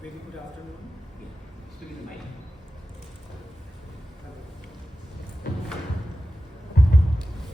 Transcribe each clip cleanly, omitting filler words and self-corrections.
Very good afternoon. Speak in the mic.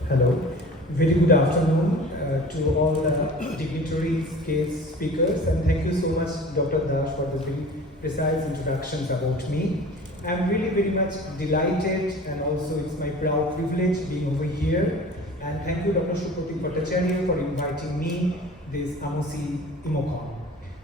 Hello. Very good afternoon to all the dignitaries, guest speakers, and thank you so much, Dr. Dash, for the very precise introductions about me. I'm really very much delighted, and also it's my proud privilege being over here. And thank you, Dr. Suprati Bhattacharya, for inviting me this AMOCE Emocon.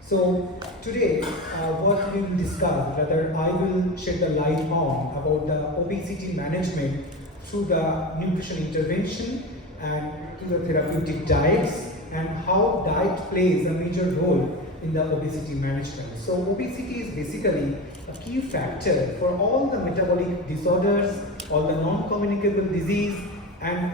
So today, what we will discuss, rather I will shed the light on about the obesity management through the nutrition intervention and through the therapeutic diets, and how diet plays a major role in the obesity management. So obesity is basically a key factor for all the metabolic disorders, all the non-communicable disease, and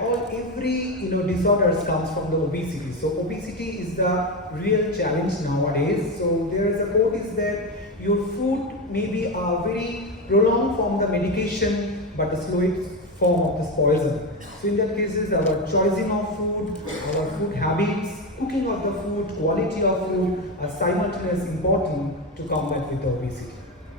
every disorders comes from the obesity. So obesity is the real challenge nowadays. So there is a quote is that your food may be a very prolonged form of the medication, but the slowest form of this poison. So in that cases, our choosing of food, our food habits, cooking of the food, quality of food are simultaneously important to combat with the obesity.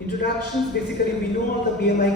Introductions, basically we know all the BMI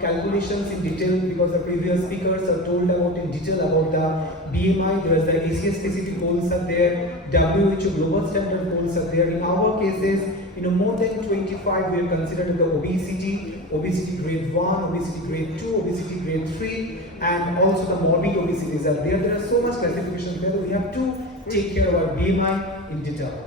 calculations in detail because the previous speakers are told about in detail about the BMI. There is the ACS specific goals are there, WHO global standard goals are there. In our cases, more than 25 we are considered the obesity grade 1, obesity grade 2, obesity grade 3, and also the morbid obesities are there. There are so much classifications there. We have to take care of our BMI in detail.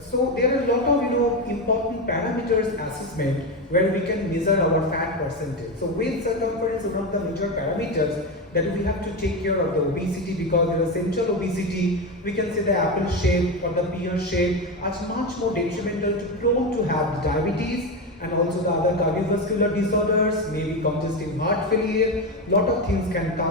So there are a lot of important parameters assessment where we can measure our fat percentage. So waist circumference is one of the major parameters that we have to take care of the obesity, because there is central obesity. We can say the apple shape or the pear shape are much more detrimental to prone to have diabetes and also the other cardiovascular disorders, maybe congestive heart failure. Lot of things can come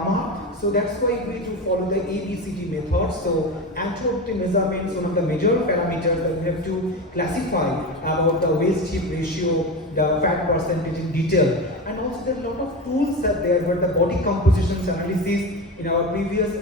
up. So that's why we need to follow the ABCD method. So anti-obesity measurements, one of the major parameters that we have to classify about the waist hip ratio, the fat percentage in detail. And also there are a lot of tools that there were the body compositions analysis. In our previous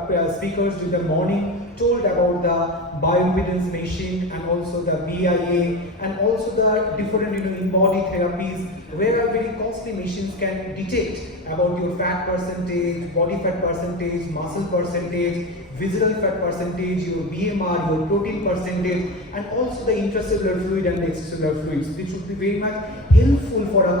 speakers during the morning told about the bioimpedance machine and also the BIA and also the different in-body therapies, where very costly machines can detect about your fat percentage, body fat percentage, muscle percentage, visceral fat percentage, your BMR, your protein percentage, and also the intracellular fluid and the extracellular fluids. This should be very much helpful for a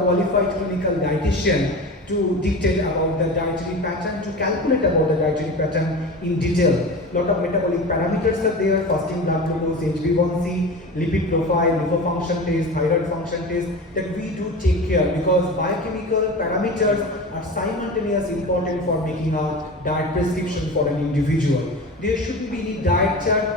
qualified clinical dietitian to dictate about the dietary pattern, to calculate about the dietary pattern in detail. Lot of metabolic parameters are there: fasting blood glucose, HbA1c, lipid profile, liver function test, thyroid function test, that we do take care, because biochemical parameters are simultaneously important for making a diet prescription for an individual. There shouldn't be any diet chart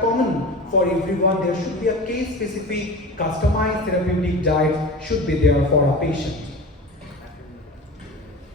common for everyone. There should be a case-specific, customized therapeutic diet should be there for a patient.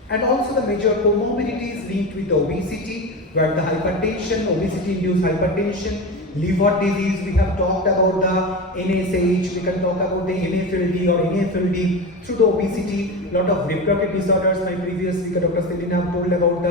And also the major comorbidities linked with obesity, where the hypertension, obesity-induced hypertension, liver disease, we have talked about the NSAID, we can talk about the NFLD or NFLD through the obesity. Lot of reproductive disorders, my previous speaker Dr. Selina told about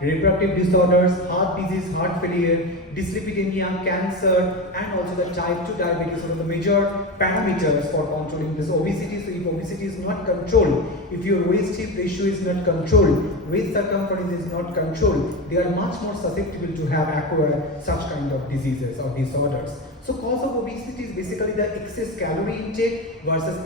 the reproductive disorders, heart disease, heart failure, dyslipidemia, cancer, and also the type 2 diabetes, one of the major parameters for controlling this obesity. So if obesity is not controlled, if your waist hip ratio is not controlled, waist circumference is not controlled, they are much more susceptible to have acquire such kind of diseases or disorders. So cause of obesity is basically the excess calorie intake versus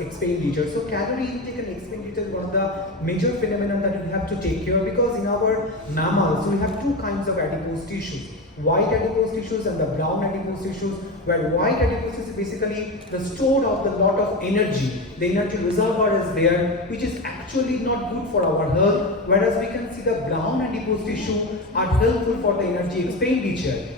expenditure. So calorie intake and expenditure is one of the major phenomena that we have to take care of, because in our mammals we have two kinds of adipose tissues: white adipose tissues and the brown adipose tissues, where white adipose is basically the store of the lot of energy. The energy reservoir is there, which is actually not good for our health, whereas we can see the brown adipose tissue are helpful for the energy expenditure,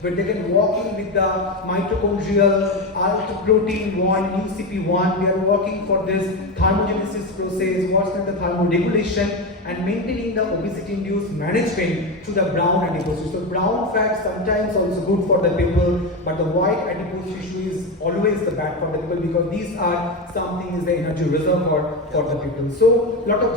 where they can walk in with the mitochondrial alt protein 1, UCP1. We are working for this thermogenesis process, working on the thermoregulation and maintaining the obesity-induced management through the brown adipose tissue. So brown fat sometimes also good for the people, but the white adipose tissue is always the bad for the people, because these are something is the energy reservoir for the people. So lot of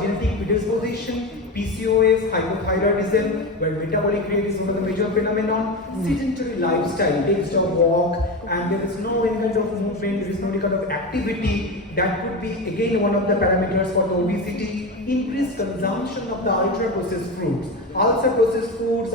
genetic predisposition, PCOS, hypothyroidism, where metabolic rate is one of the major phenomenon. Sedentary lifestyle, takes a walk, and there is no any kind kind of movement, there is no any kind of activity, that could be again one of the parameters for the obesity. Increased consumption of the ultra processed foods. Ultra processed foods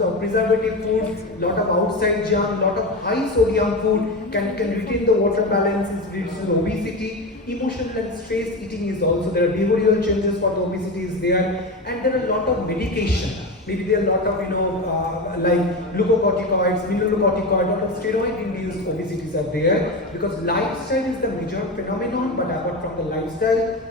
or preservative foods, lot of outside junk, lot of high sodium food can retain the water balance, it leads to obesity. Emotional and stress eating is also there. Behavioral changes for the obesity is there, and there are a lot of medication. Maybe there are a lot of like glucocorticoids, mineralocorticoids, lot of steroid-induced obesities are there, because lifestyle is the major phenomenon. But apart from the lifestyle,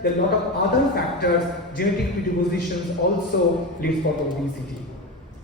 there are a lot of other factors, genetic predispositions also leads for the obesity.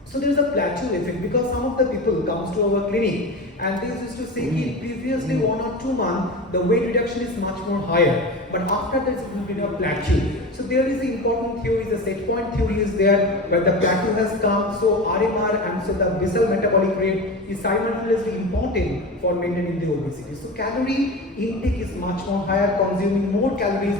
So there is a plateau effect, because some of the people comes to our clinic and they used to say in previously 1 or 2 months the weight reduction is much more higher, but after that it will be a plateau. So there is the important theory, the set point theory is there, where the plateau has come. So RMR and so the basal metabolic rate is simultaneously important for maintaining the obesity. So calorie intake is much more higher, consuming more calories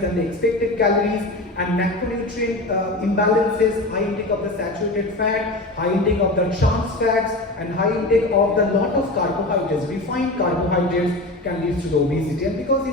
than the expected calories, and macronutrient imbalances, high intake of the saturated fat, high intake of the trans fats, and high intake of the lot of carbohydrates, refined carbohydrates, can lead to the obesity. And because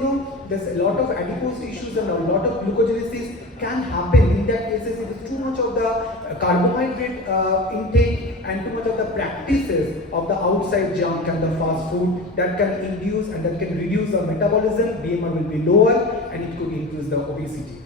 there's a lot of adipose issues and a lot of glucogenesis can happen in that cases, if it's too much of the carbohydrate intake and too much of the practices of the outside junk and the fast food, that can induce and that can reduce the metabolism, BMI will be lower, and it could increase the obesity.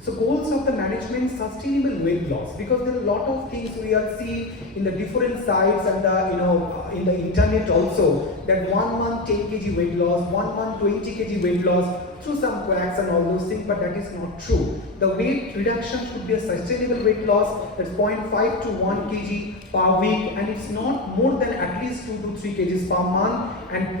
So goals of the management, sustainable weight loss, because there are a lot of things we are seeing in the different sites and the in the internet also, that 1 month 10 kg weight loss, 1 month 20 kg weight loss through some quacks and all those things, but that is not true. The weight reduction should be a sustainable weight loss, that's 0.5 to 1 kg per week, and it's not more than at least 2 to 3 kgs per month, and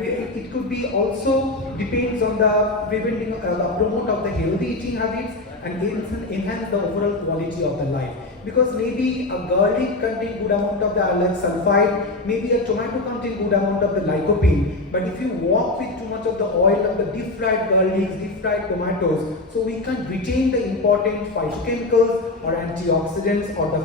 it could be also depends on the preventing promote of the healthy eating habits and enhance the overall quality of the life. Because maybe a garlic contain good amount of the like sulfide, maybe a tomato contain good amount of the lycopene, but if you walk with too much of the oil of the deep fried garlics, deep fried tomatoes, so we can't retain the important phytochemicals or antioxidants or the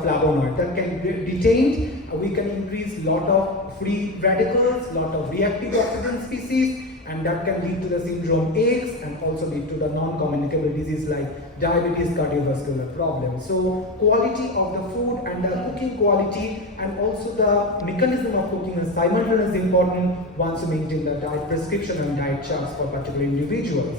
flavonoid that can be retained. We can increase lot of free radicals, lot of reactive oxygen species, and that can lead to the syndrome X and also lead to the non-communicable disease like diabetes, cardiovascular problems. So quality of the food and the cooking quality and also the mechanism of cooking is simultaneously important once you maintain the diet prescription and diet charts for particular individuals.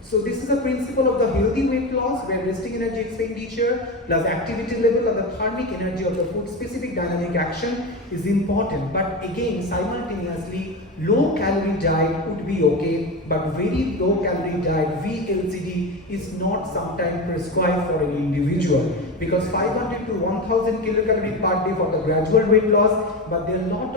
So this is a principle of the healthy weight loss, where resting energy expenditure plus activity level of the thermic energy of the food specific dynamic action is important. But again, simultaneously, low calorie diet would be okay, but very low calorie diet VLCD is not sometimes prescribed for an individual, because 500 to 1000 kilocalorie per day for the gradual weight loss, but there are a lot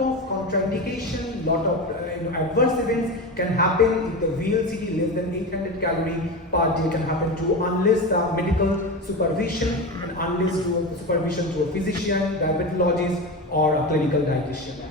of contraindication, lot of adverse events can happen if the VLCD less than 800 calorie per day can happen to, unless the medical supervision and unless to supervision to a physician, diabetologist or a clinical dietitian.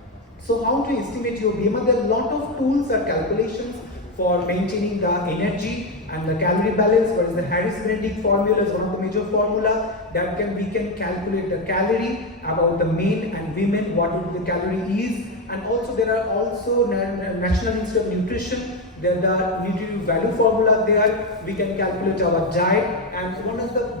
So how to estimate your BMI? There are a lot of tools and calculations for maintaining the energy and the calorie balance. What is the Harris-Benedict formula is one of the major formula that we can calculate the calorie about the men and women, what would the calorie is, and also there are also National Institute of Nutrition, there the nutritive value formula there, we can calculate our diet, and one of the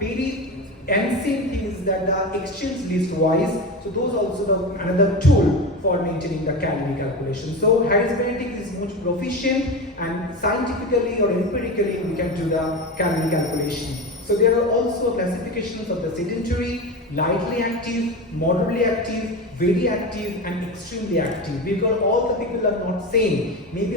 very ancient thing is that the exchange list wise, so those also another tool for maintaining the calorie calculation. So Harris-Benedict is much proficient, and scientifically or empirically we can do the calorie calculation. So there are also classifications of the sedentary, lightly active, moderately active, very active and extremely active, because all the people are not same. Maybe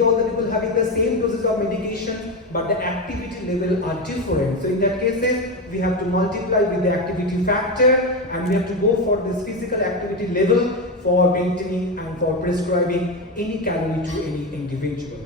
all the people having the same doses of medication, but the activity level are different. So in that cases, we have to multiply with the activity factor, and we have to go for this physical activity level for maintaining and for prescribing any calorie to any individual.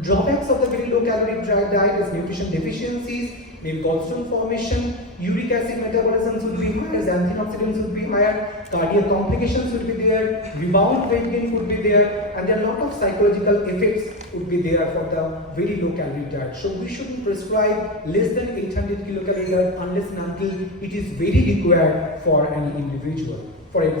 Drawbacks of the very low calorie diet is nutrition deficiencies, maybe gallstone formation, uric acid metabolism would be higher, xanthine oxidants would be higher, cardiac complications would be there, rebound weight gain would be there, and there are a lot of psychological effects would be there for the very low calorie diet. So we shouldn't prescribe less than 800 kilocalorie diet unless and until it is very required for any individual. for a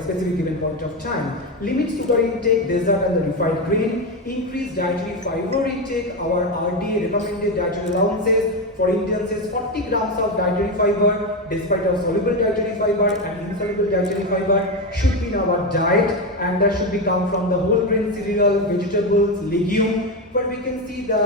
specific given point of time. Limit sugar intake, dessert and the refined grain. Increase dietary fiber intake. Our RDA recommended dietary allowances for Indians is 40 grams of dietary fiber, despite of soluble dietary fiber and insoluble dietary fiber should be in our diet, and that should be come from the whole grain cereal, vegetables, legume. But we can see the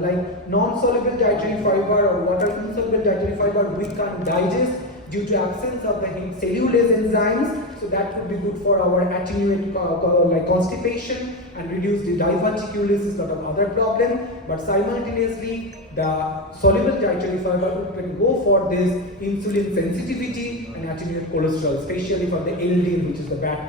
like non-soluble dietary fiber or water insoluble dietary fiber we can't digest due to absence of the cellulase enzymes, so that would be good for our attenuate like constipation and reduce the diverticulosis, sort of other problem. But simultaneously, the soluble dietary fiber can go for this insulin sensitivity and attenuate cholesterol, especially for the LDL, which is the bad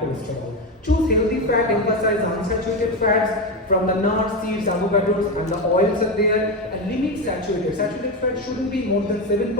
cholesterol. Choose healthy fat, emphasize unsaturated fats from the nuts, seeds, avocados, and the oils are there, and limit saturated. Saturated fat shouldn't be more than 7%.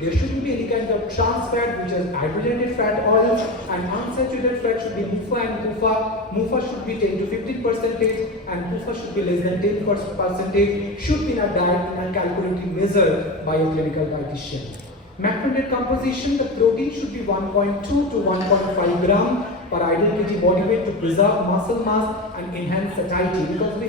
There shouldn't be any kind of trans fat, which is hydrogenated fat oils, and unsaturated fat should be MUFA and PUFA. MUFA should be 10 to 15%, and PUFA should be less than 10%. Should be in a diet and calculated measure by a clinical dietitian. Macronutrient composition: the protein should be 1.2 to 1.5 gram per ideal kg body weight to preserve muscle mass and enhance satiety. Because we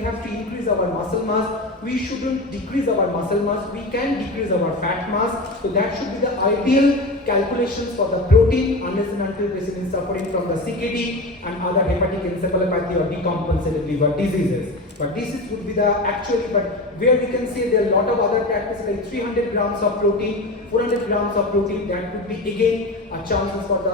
have to increase our muscle mass, we shouldn't decrease our muscle mass. We can decrease our fat mass. So that should be the ideal calculations for the protein, unless and until patient is suffering from the CKD and other hepatic encephalopathy or decompensated liver diseases. But this would be the actually, but where we can say there are a lot of other practices like 300 grams of protein, 400 grams of protein, that would be again a chances for the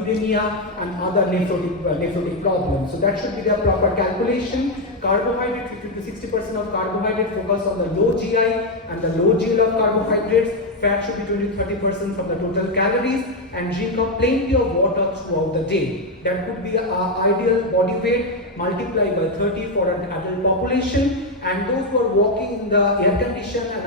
uremia and other nephrotic problems. So that should be the proper calculation. Carbohydrate, 50 to 60% of carbohydrate, focus on the low GI and the low GL of carbohydrates. Fat should be 20 to 30% from the total calories, and drink of plenty of water throughout the day. That would be an ideal body weight multiplied by 30 for an adult population. And those who are walking in the air condition and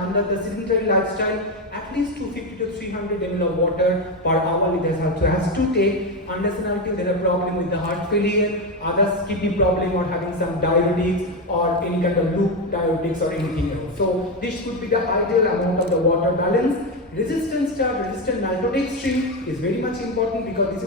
under the sedentary lifestyle, at least 250 to 300 ml of water per hour it has to take, unless and until there are problem with the heart failure, other kidney problem, or having some diuretics or any kind of loop diuretics or anything else. So this could be the ideal amount of the water balance. Resistant starch, resistant maltodextrin is very much important, because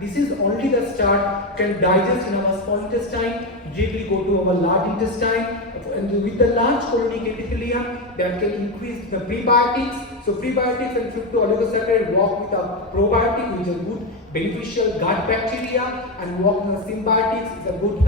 this is only the starch can digest in our small intestine, directly go to our large intestine, and with the large colonic epithelium that can increase the prebiotics. So prebiotics and fructooligosaccharides work with a probiotic, which is a good beneficial gut bacteria, and work with the symbiotics is a good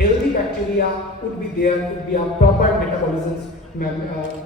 healthy bacteria would be there, would be a proper metabolism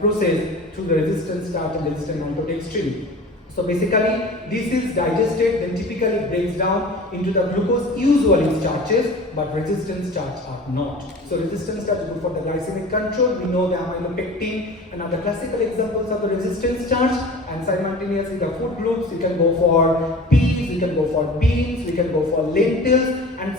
process through the resistant starch and resistant maltodextrin. So basically, this is digested, then typically breaks down into the glucose, usually starches, but resistant starch are not. So resistant starch is good for the glycemic control. We know the amylopectin and other classical examples of the resistant starch, and simultaneously the food groups, we can go for peas, we can go for beans, we can go for lentils, and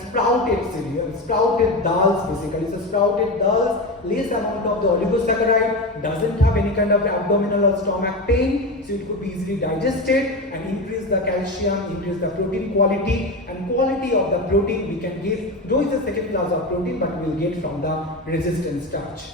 sprouted cereals, sprouted dals basically. So sprouted dals, less amount of the oligosaccharide, doesn't have any kind of abdominal or stomach pain, so it could be easily digested, and increase the calcium, increase the protein quality, and quality of the protein we can get, though it's a second class of protein, but we will get from the resistant starch.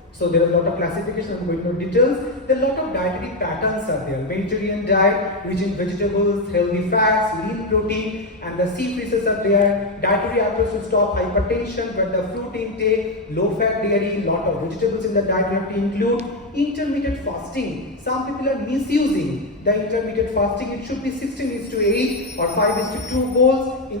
So there are a lot of classifications, I'm going into details. There are a lot of dietary patterns are there. Mediterranean diet, rich in vegetables, healthy fats, lean protein, and the sea fishes are there. Dietary approach to stop hypertension, but the fruit intake, low fat dairy, lot of vegetables in the diet we have to include. Intermittent fasting. Some people are misusing the intermittent fasting. It should be 16:8 or 5:2 goals. In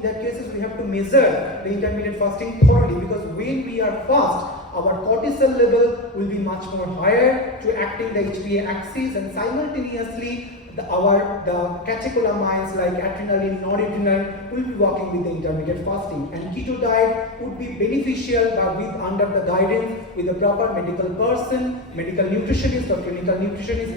that cases, we have to measure the intermittent fasting thoroughly, because when we are fast, our cortisol level will be much more higher to acting the HPA axis, and simultaneously the catecholamines like adrenaline, noradrenaline will be working with the intermittent fasting. And keto diet would be beneficial, but under the guidance with a proper medical person, medical nutritionist or clinical nutritionist,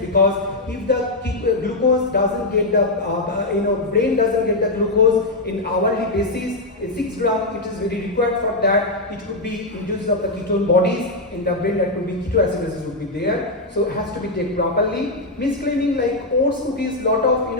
because if the glucose doesn't get the brain doesn't get the glucose in hourly basis, 6 gram it is very required for that. It could be induced of the ketone bodies in the brain, that could be ketoacidosis would be there. So it has to be taken properly. Misclaiming like oats cookies, lot of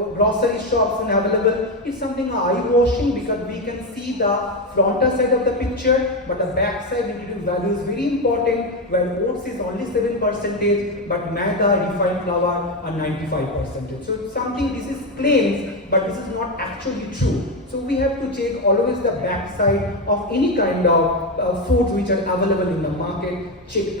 grocery shops and available. It's something eye-washing because we can see the frontal side of the picture, but the back side nutritive value is very important, where oats is only 7%, but maida, refined flour are 95%. So it's something, this is claims, but this is not actually true. So we have to check always the back side of any kind of foods which are available in the market, check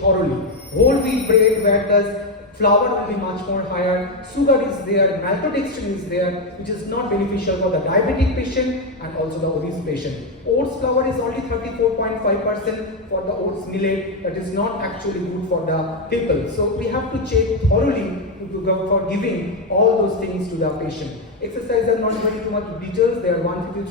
thoroughly. Whole wheat bread, where does flour will be much more higher, sugar is there, maltodextrin is there, which is not beneficial for the diabetic patient and also the obese patient. Oats flour is only 34.5% for the oats millet, that is not actually good for the people. So we have to check thoroughly to go for giving all those things to the patient. Exercise are not very too much details, they are 150 to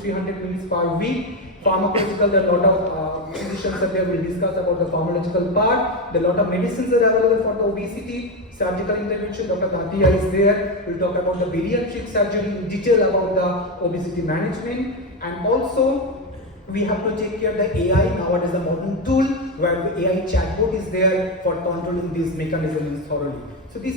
300 minutes per week. Pharmacological, there are a lot of physicians that they will discuss about the pharmacological part. There are a lot of medicines that are available for the obesity. Surgical intervention, Dr. AK is there. We'll talk about the bariatric surgery in detail about the obesity management. And also, we have to take care of the AI. Nowadays, the modern tool where the AI chatbot is there for controlling these mechanisms thoroughly. So this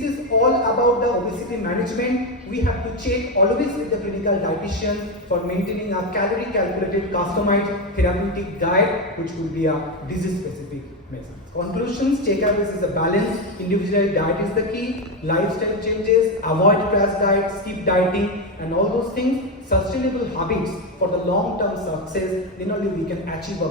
is all about the obesity management. We have to check always with the clinical dietitian for maintaining a calorie calculated customized therapeutic diet, which will be a disease specific medicine. Conclusions, check out this is a balance. Individual diet is the key. Lifestyle changes, avoid crash diet, skip dieting and all those things. Sustainable habits for the long-term success, then only we can achieve a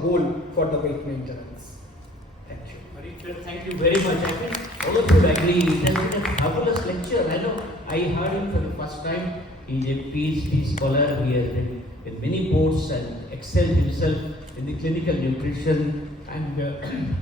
goal for the weight maintenance. Thank you. Aritra, thank you very much. I think all of you agree. It has been a fabulous lecture. I know I heard him for the first time. He's a PhD scholar. He has been with many boards and excelled himself in the clinical nutrition. And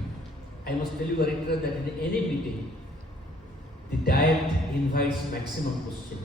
I must tell you, Aritra, that in any meeting, the diet invites maximum question.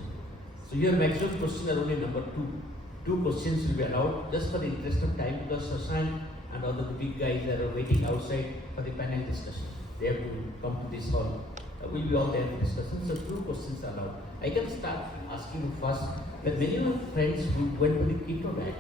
So your maximum question are only number two. Two questions will be allowed just for the interest of time, because Shashank and all the big guys that are waiting outside for the panel discussion. They have to come to this hall. We'll be all there for discussion. So two questions are allowed. I can start asking you first that many of my friends who went to the keto diet,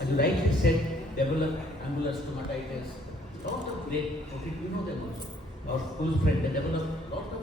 and you rightly said, developed ampular stomatitis, lot of great protein, you know them also. Our school friend, they developed lot of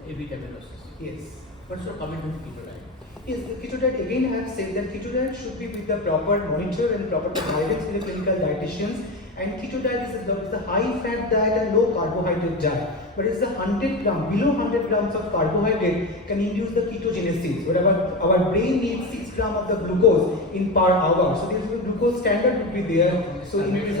A vitaminosis. Yes. What's your comment on keto diet? Yes, the keto diet, again I have said that keto diet should be with the proper monitor and proper guidance with the clinical dietitians. And keto diet is a high fat diet and low carbohydrate diet. But it's 100 grams, below 100 grams of carbohydrate can induce the ketogenesis, where our brain needs 6 grams of the glucose in per hour. So this glucose standard would be there. So in case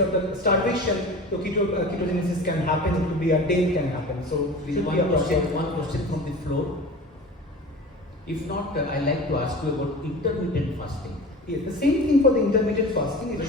of the starvation, so ketogenesis can happen, it could be a death can happen. So one question from the floor. If not, I like to ask you about intermittent fasting. Yes, the same thing for the intermittent fasting. It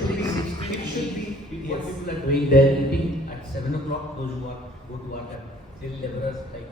should be. What people are doing, they're eating at 7 o'clock. Those who are go to work at till laborers like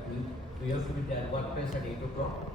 we have to be there at workplace at 8 o'clock.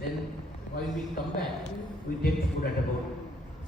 Then while we come back, we take food at about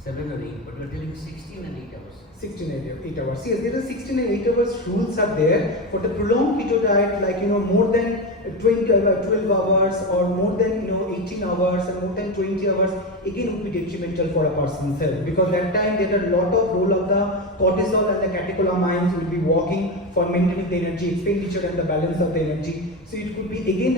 7 or 8. But we're telling 16 and 8 hours. 16 and 8 hours. Yes, there are 16 and 8 hours rules are there for the prolonged keto diet, like more than 12 hours or more than 18 hours and more than 20 hours again would be detrimental for a person's health, because that time there are a lot of role of the cortisol and the catecholamines will be working for maintaining the energy expenditure and the balance of the energy. So it could be again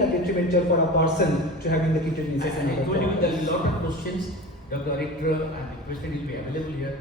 a detrimental for a person to having the ketogenesis. And I told you there are a lot of questions. Dr. Aritra and the question will be available here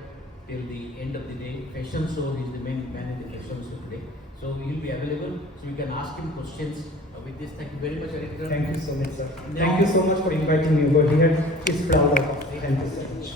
till the end of the day. Fashion show, he is the main man in the fashion show today. So he will be available, so you can ask him questions. With this, thank you very much, Aritra. Thank you so much, sir. Thank you so much for inviting me over here. It's proud of us. Thank you so much.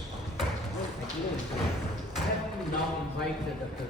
I have to now invite Dr.